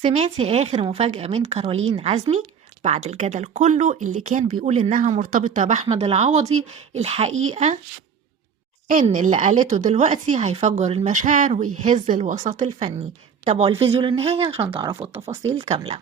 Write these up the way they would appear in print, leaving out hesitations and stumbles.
سمعتي آخر مفاجأة من كارولين عزمي؟ بعد الجدل كله اللي كان بيقول إنها مرتبطة بأحمد العوضي، الحقيقة إن اللي قالته دلوقتي هيفجر المشاعر ويهز الوسط الفني. تابعوا الفيديو للنهاية عشان تعرفوا التفاصيل الكاملة.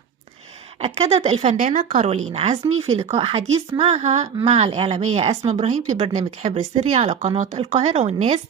أكدت الفنانة كارولين عزمي في لقاء حديث معها مع الإعلامية أسماء إبراهيم في برنامج حبر السري على قناة القاهرة والناس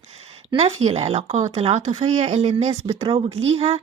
نفي العلاقات العاطفية اللي الناس بتروج ليها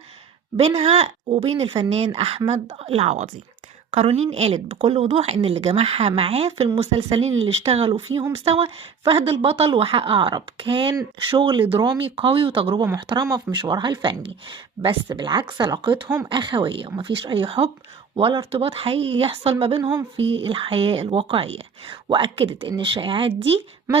بينها وبين الفنان أحمد العوضي. كارولين قالت بكل وضوح إن اللي جمعها معاه في المسلسلين اللي اشتغلوا فيهم سوا فهد البطل وحق عرب كان شغل درامي قوي وتجربة محترمة في مشوارها الفني، بس بالعكس علاقتهم أخوية ومفيش أي حب ولا ارتباط حقيقي يحصل ما بينهم في الحياة الواقعية. وأكدت إن الشائعات دي ما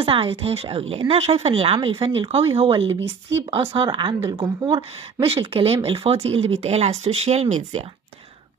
زعلتهاش قوي لأنها شايفة إن العمل الفني القوي هو اللي بيسيب أثر عند الجمهور، مش الكلام الفاضي اللي بيتقال على السوشيال ميديا.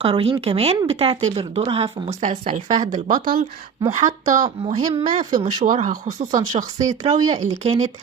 كارولين كمان بتعتبر دورها في مسلسل فهد البطل محطة مهمة في مشوارها، خصوصا شخصية راوية اللي كانت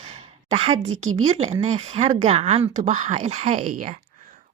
تحدي كبير لأنها خارجة عن طباعها الحقيقية،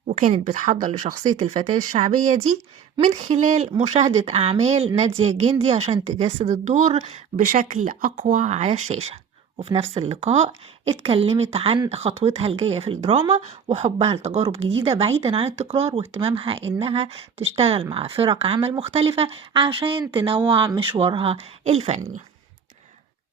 وكانت بتحضر لشخصية الفتاة الشعبية دي من خلال مشاهدة أعمال نادية جندي عشان تجسد الدور بشكل أقوى على الشاشة. وفي نفس اللقاء اتكلمت عن خطوتها الجاية في الدراما وحبها لتجارب جديدة بعيدا عن التكرار واهتمامها إنها تشتغل مع فرق عمل مختلفة عشان تنوع مشوارها الفني.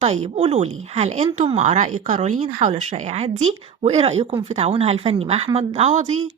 طيب قولولي، هل انتم مع رأي كارولين حول الشائعات دي؟ وإيه رأيكم في تعاونها الفني مع أحمد عوضي؟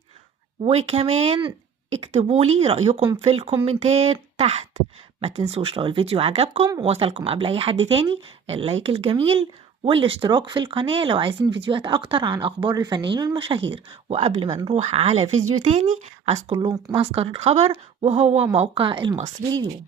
وكمان اكتبوا لي رأيكم في الكومنتات تحت. ما تنسوش لو الفيديو عجبكم وصلكم قبل اي حد تاني اللايك الجميل والاشتراك في القناة لو عايزين فيديوهات اكتر عن اخبار الفنانين والمشاهير. وقبل ما نروح على فيديو تاني هذكر لكم مصدر الخبر وهو موقع المصري اليوم.